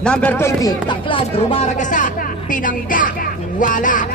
Number 20, Taclan, Rumaragasa, Pinangga, wala.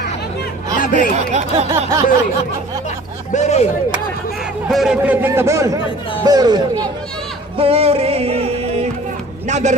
Number 8, Buri. Buri dribbling the ball. Buri. Number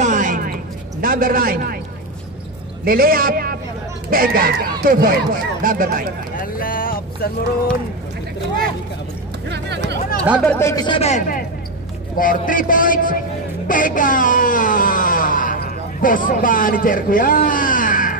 9. Nilayap, Benga, 2 points. Number 9. Ala, absan mo ron. Number 27. For 3 points, Benga. Boss manager ko yan.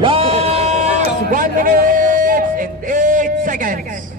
Last 1 minute and 8 seconds.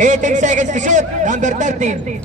18 seconds to shoot. Number 13.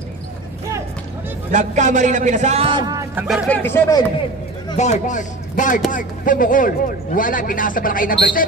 Nagkamali na pinasaan. Number 27. Bards. Pumukol. Wala. Pinasa pala kay number 7.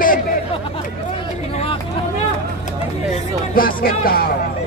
Basket count.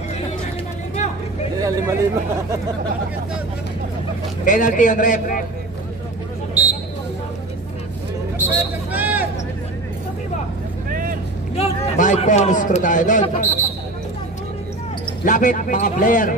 Lima-lima. Penalty on ref. May bonus through tayo doon. Lapit mga player.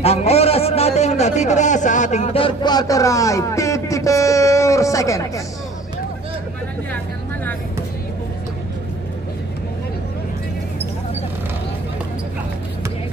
Ang oras nating natitira sa ating third quarter ay 54 seconds.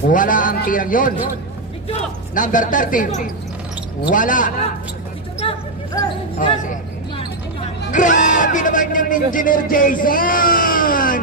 Wala ang tirang yun. Number 13. Wala. Oh, sige. Grabe naman yung Engineer Jason!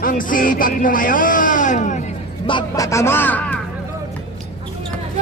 Ang sipag mo ngayon! Magtatama!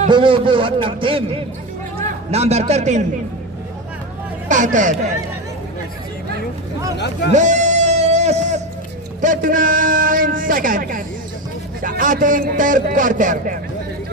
Bumubuhat ng team. Number 13. Counted. Less 39 seconds. sa ating third quarter.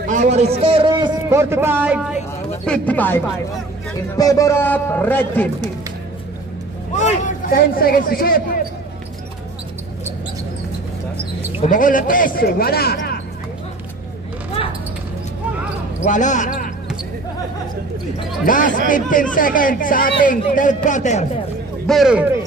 Our score is 45-55 in favor of red team. 10 seconds to shoot. Kumukul ang test. Wala. Wala. Last 15 seconds sa ating third quarter. Buri.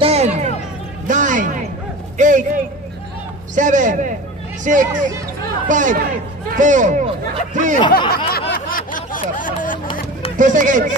10, 9, 8, 7, 6, 5, 4, 3, 2 seconds.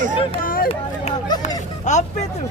Apa tu?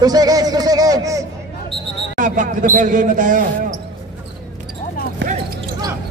2 seconds, 2 seconds. Back to the ball game na tayo.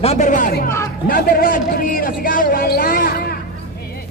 Number 1. Number 1, tumira sigaw. Wala.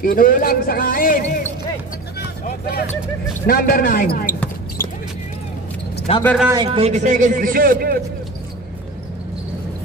Inulang sa kain. Number 9. Number 9, 20 seconds to shoot.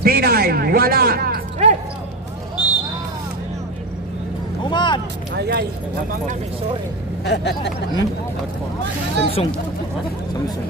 D9, wala. Oman! Samsung. Samsung.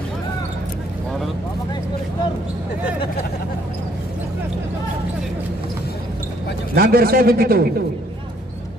Number 72.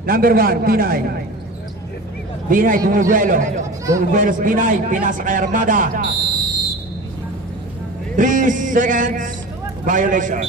Number 1, B9. B9, bumubuelo. Bumubuelo sa B9, pinasa kay Armada. 3 seconds, violation.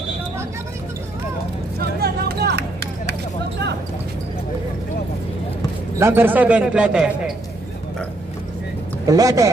Number 7, Clete. Clete.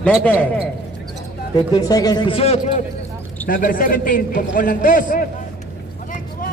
Clete. 15 seconds to shoot. Number 17, pumukol ng dos.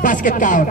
Basket count.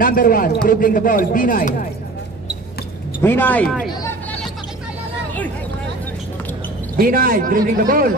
Number 1, dribbling the ball, B9. B9. B9, dribbling the ball.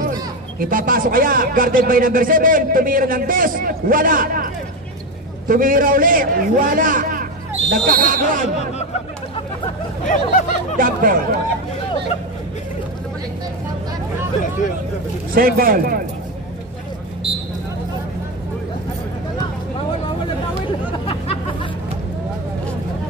Ipapasok kaya, guarded by number 7. Tumira ng dos, wala. Tumira uli, wala. Nagkakaguan. Jump ball. Save ball.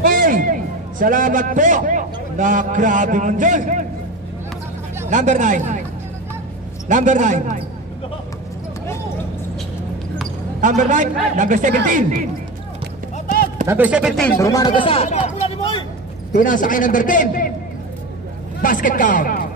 Hey! Salamat po na grabe mo dyan. Number 9. Number 9. Number 9. Number 17. Number 17. Romano Gasa. Pinasa kay number 10. Basket count.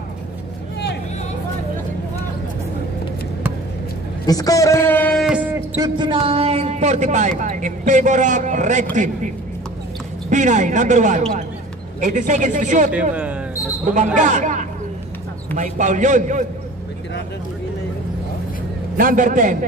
The score is 59-45 in favor of red team. B9, number 1. 80 seconds to shoot. Bumangga. May foul yun. Number 10.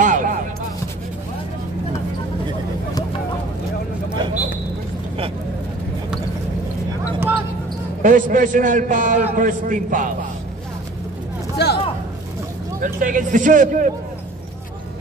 Foul. First personal foul, first team foul. 12 seconds to shoot. 12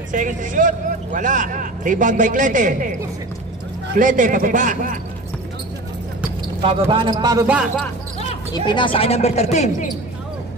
seconds to shoot. Wala. Rebound by Clete. Clete, pababa. Pababa ng pababa. Ipinasa kay number 13.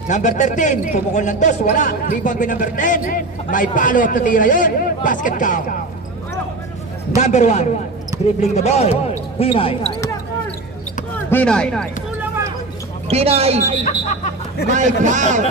Number 13, pumukol ng dos. Wala. Rebound by number 10. May follow-up na tira yun. Basket count. Number 1, dribbling the ball. B9. B9. B9. My foul.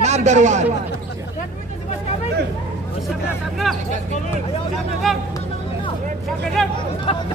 Number 1.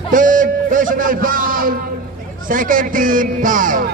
Third personal foul. Second team foul.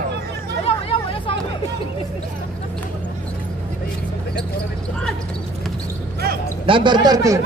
Number 13.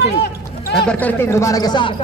Number 13, Romano Gasa.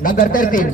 Number 13.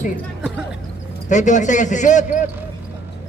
21 seconds to shoot.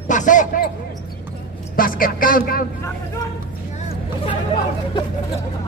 Pasok. Basket count.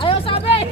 Ayaw sabi!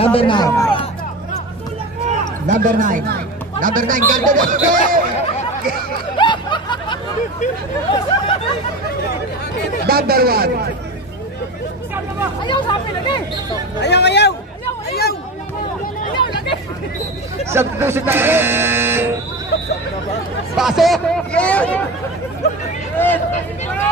Number 9. Number 9. Number 9, ganda na. Number 1. Ayaw sabi lagi! Ayaw, ayaw! Ayaw lagi! Substitution na rin. Pasok. Yes.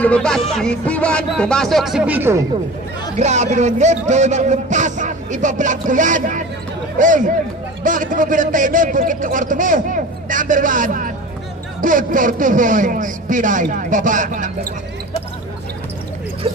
Lumabas si B1, pumasok si B2. Grabe naman yun. Gawin ang lumpas. Iba-vlog ko yan. Hey, bakit mo binantayin yun? Porkit kakwarto mo. Number 1. Good for 2 points. Pinay. Baba.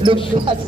Lumpas.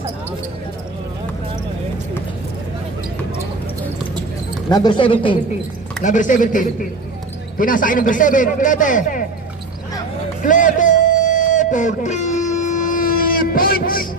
Number 17. Number 17. Pinasa ay number 7. Klete. Klete for 3 points.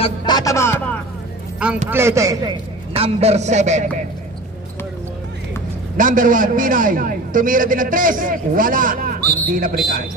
Nagtatama ang Klete. Number 7. Number 1, Pinay. Tumira din ng 3. Wala. Hindi na balikan.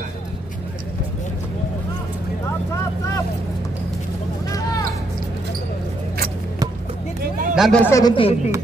Number 17.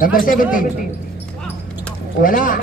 Number 17. Wala.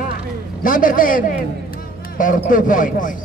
Number 10. For 2 points.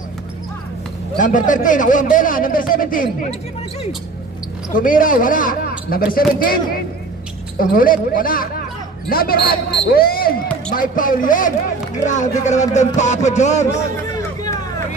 Number 13. Nakuha ang bola. Number 17. Tumira. Wala. Number 17. Umulit. Wala. Number 1. Uy! May foul yun. Grabe ka naman doon, Papa Jones.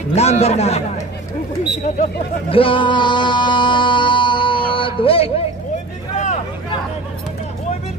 Number 9. Graduate.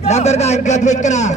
Number 9, graduate ka na.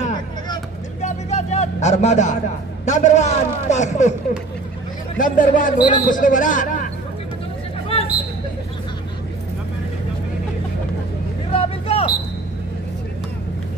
Armada. Number 1. Number 1, unang gusto wala.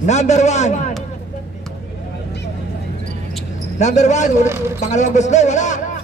Number 1. Number 1, pangalawang gusto wala.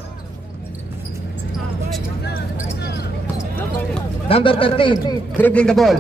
Number 13, dribbling the ball.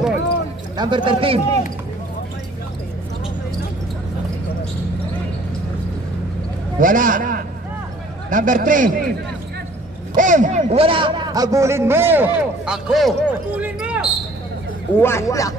Number 13. Wala. Number 3. Oh, wala. Abulin mo. Ako. Wala.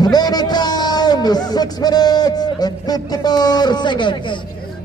Remaining time is 6 minutes and 54 seconds.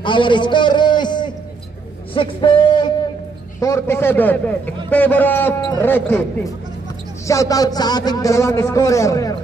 Our score is 60-47 in favor of Red Team. Shout out sa ating dalawang scorer,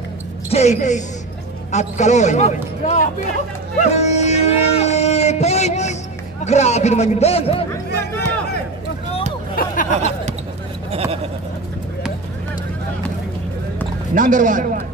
James at Kaloy. 3 points! Grabe naman yun din. Number 1.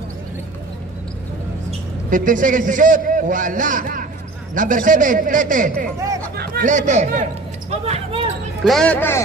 15 seconds to shoot. Wala. Number 7, Klete. Klete. Klete.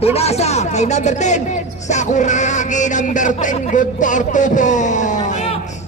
Pinasa kay number 10. Sakuragi number 10. Good for 2 points.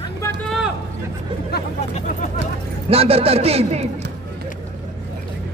Number 13.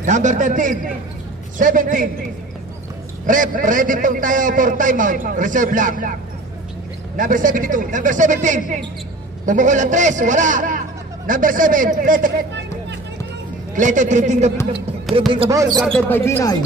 Number 13. 17. Rep, ready to tayo for timeout. Reserve lang. Number 72. Number 17. Pumukol ang 3. Wala. Number 7. Klete. Klete dribbling the ball. Guarded by Binay.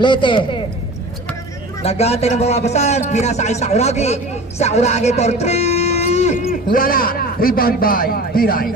Klete. Nag-aantay ng mawapasan. Pinasa kay Sakuragi. Sakuragi for 3. Wala. Rebound by Binay.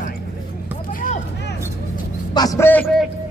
Pass break.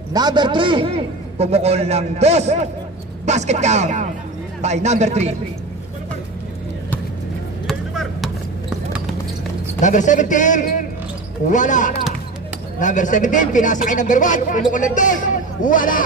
Number 3. Pumukol ng 2. Basket count by number 3. Number 17. Wala. Number 17. Pinasa kay number 1. Pumukol ng 2. Wala.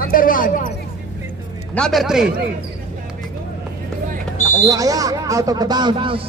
Number 1. Number 3. Nakuha kaya. Out of the bounds.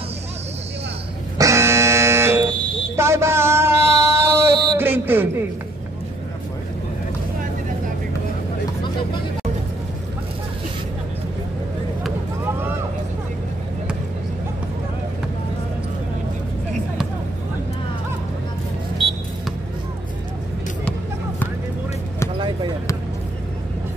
Time out. Green team.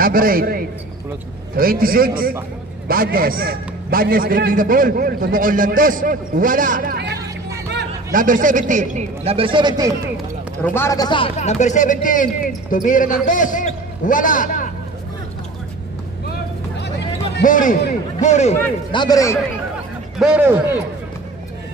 Number 8. 26. Badnes. Badnes dribbling the ball. Pumukol ng 2. Wala. Number 17. Number 17. Rumara Gasa. Number 17. Tumira ng 2. Wala. Buri. Buri. Number 8. Buri.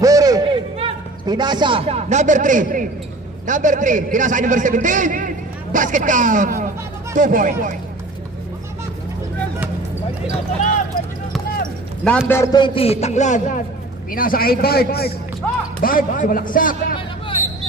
Buri. Pinasa. Number 3. Number 3. Pinasa number 17. Basket count. 2 points. Number 20, Taklan. Pinasa kay Bart. Bart, sumalaksak.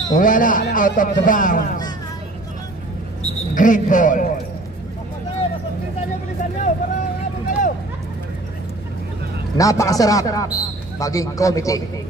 Wala, out of the bounds. Green ball. Napakasarap maging committee.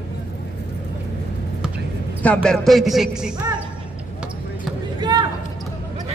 Number 26.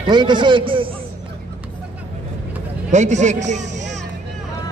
26.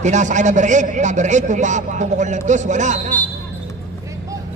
Tinasa kay number 8. Number 8, pumukol ng dos, wala.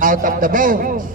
Out of the bounds.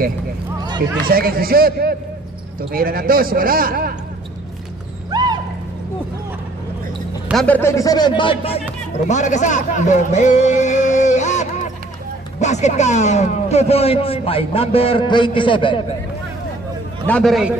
Okay. 15 seconds to shoot. Tumira ng dos, wala. Number 27, Buds. Rumaragasa. Lumayat. Basket count. 2 points by number 27. Number 8.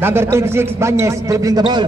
Number 26, Banyes, dribbling the ball.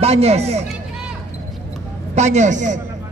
Banyes.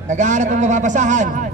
Naghahanap ng mapapasahan.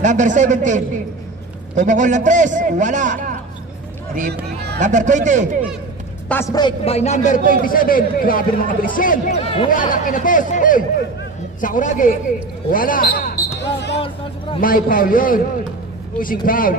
Number 17. Pumukol ng 3. Wala. Number 20. Pass break by number 27. Grabe naman kabilis yun. Wala kinapos. Uy! Sakuragi. Wala. May foul yun. Pushing foul.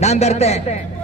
Number 10.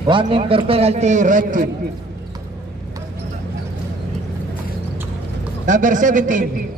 One number penalty, red team. Number 17.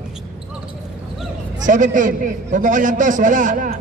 17. Pumukol ng toss, wala.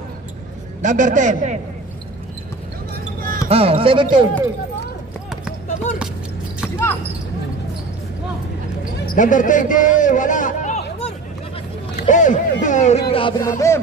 Number 10. 17. Number 20, wala. Uy, Buri, grabe naman doon.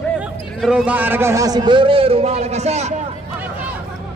Rumaragasa si Buri, rumaragasa.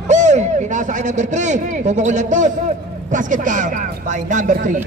Uy, pinasa kay number 3. Pumukol ng toss. Basket count by number 3.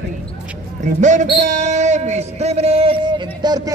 Remaining time is 3 minutes and 30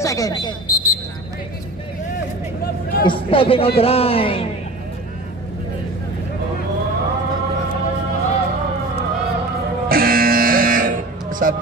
seconds. Stepping on the line. Sub.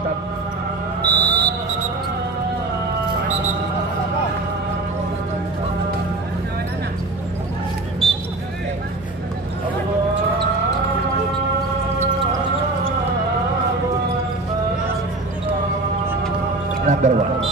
Number 1.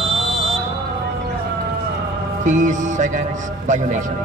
3 seconds violation.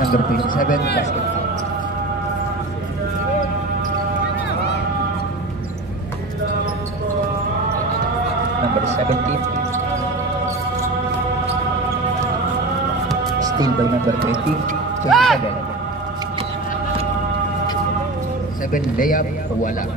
Number 27, basket count. Number 17. Steal by number 20. 27. 7 layup, wala.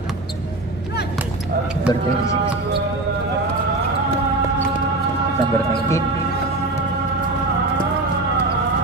Number 26. Number 19.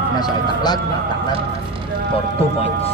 Nasa ay taklag for 2 points.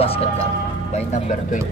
Basket count by number 20.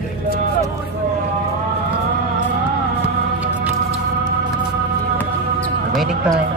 Remaining time.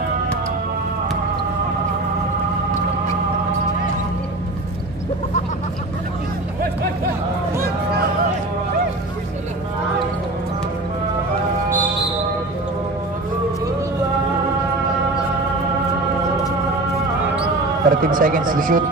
$13 seconds to shoot.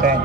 10.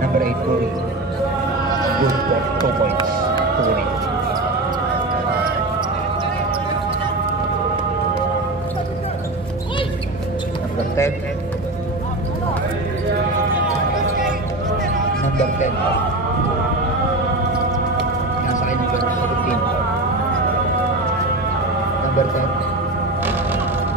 Number 8, Puri. Good for 2 points. Puri. Number 10. Number 10. Nasa akin number 17. Number 10.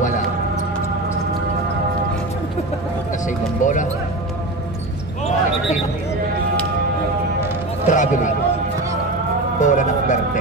Wala. Kasi ibang bola. 16. Traveling. Bola ng Verde.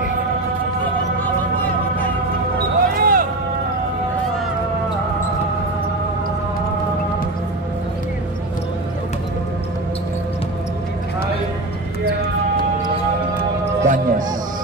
Banyes.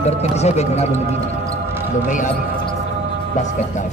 Number 27, Nalo Lumay-up. Basket count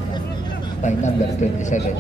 by number 27.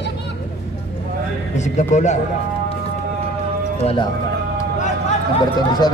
Isip na bola. Wala. Number 27.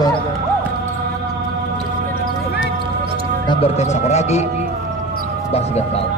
Number 10 Sakuragi. Basket count.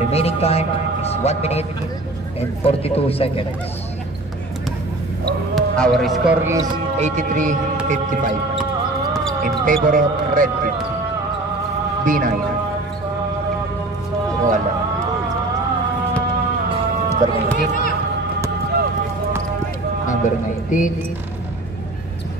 Remaining time is 1 minute and 42 seconds. Our score is 83-55 in favor of Red Team. B9. Wala. Number 19. Number 19.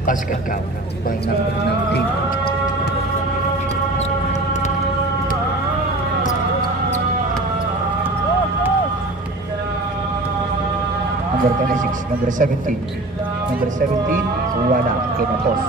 Basket count by number 19. Number 26, number 17. Number 17, wala, kinatos.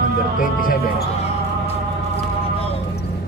Number 27.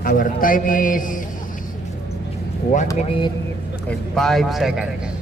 Our time is 1 minute and 5 seconds.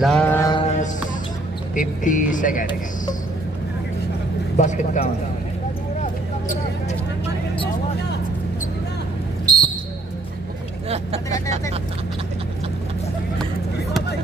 Last 50 seconds. Basket count.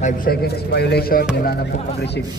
Five seconds violation. Wala na pong mag-receive.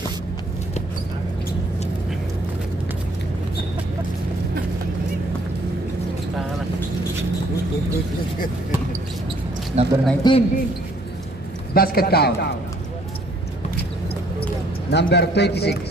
Number 19. Basket count. Number 26.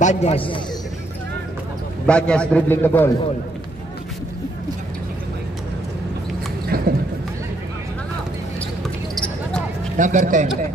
Banyas. Banyas dribbling the ball. Number 10.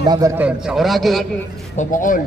Number 10. Sakuragi. Pumukol.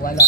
Wala.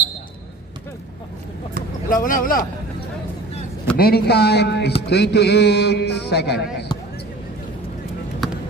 Wala. Remaining time is 28 seconds.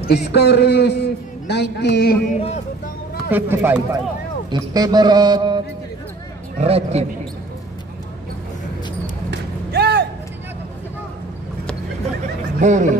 The score is 90-55 in favor of Red Team. Buri.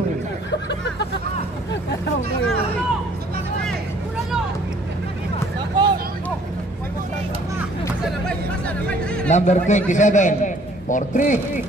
Number 27 for 3.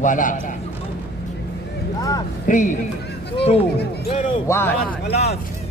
Wala. 3, 2, 1.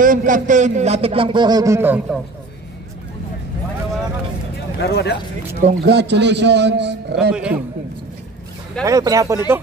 Team captain, lapit lang po kayo dito. Congratulations, Red Team. Ano panihapon ito?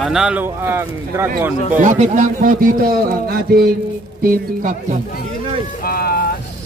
Manalo ang Dragon Ball. Lapit lang po dito ang ating team captain.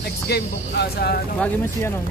Next game sa bagi mo siya yung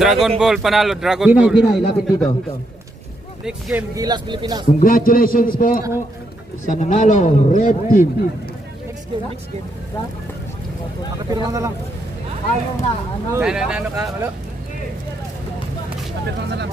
Dragon Ball panalo, Dragon Binay, Ball. Binay, lapit dito. next game Gilas Pilipinas. Congratulations po sa nanalo Red Team. Next game. Nakapirma na lang. Ano ka? Malo? Nakapirma na lang.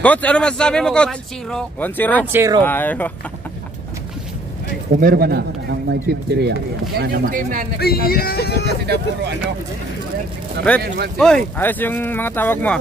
Coach, ano masasabi mo, Coach? 1-0. 1-0. Ayaw. Pumirma na ang may 50 real. Baka naman. Kasi daw puro ano. Rep, Oy! ayos yung mga tawag mo.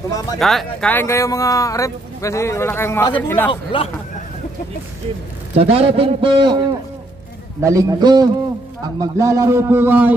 Tumama Kain kayo mga rep kasi wala kayong makina. Sa darating po na linggo, ang maglalaro po ay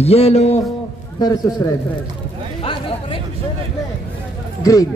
yellow versus red. Green.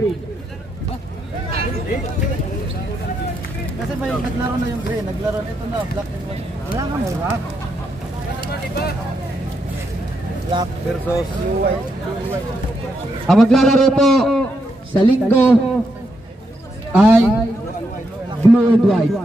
Kasi may naglaro na yung green, naglaro ito na, black and white. Wala nga mo, black. Black versus blue white. Ang maglalaro po sa linggo ay blue and white.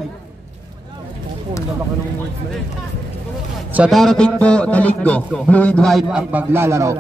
Sa darating po na linggo, blue and white ang maglalaro.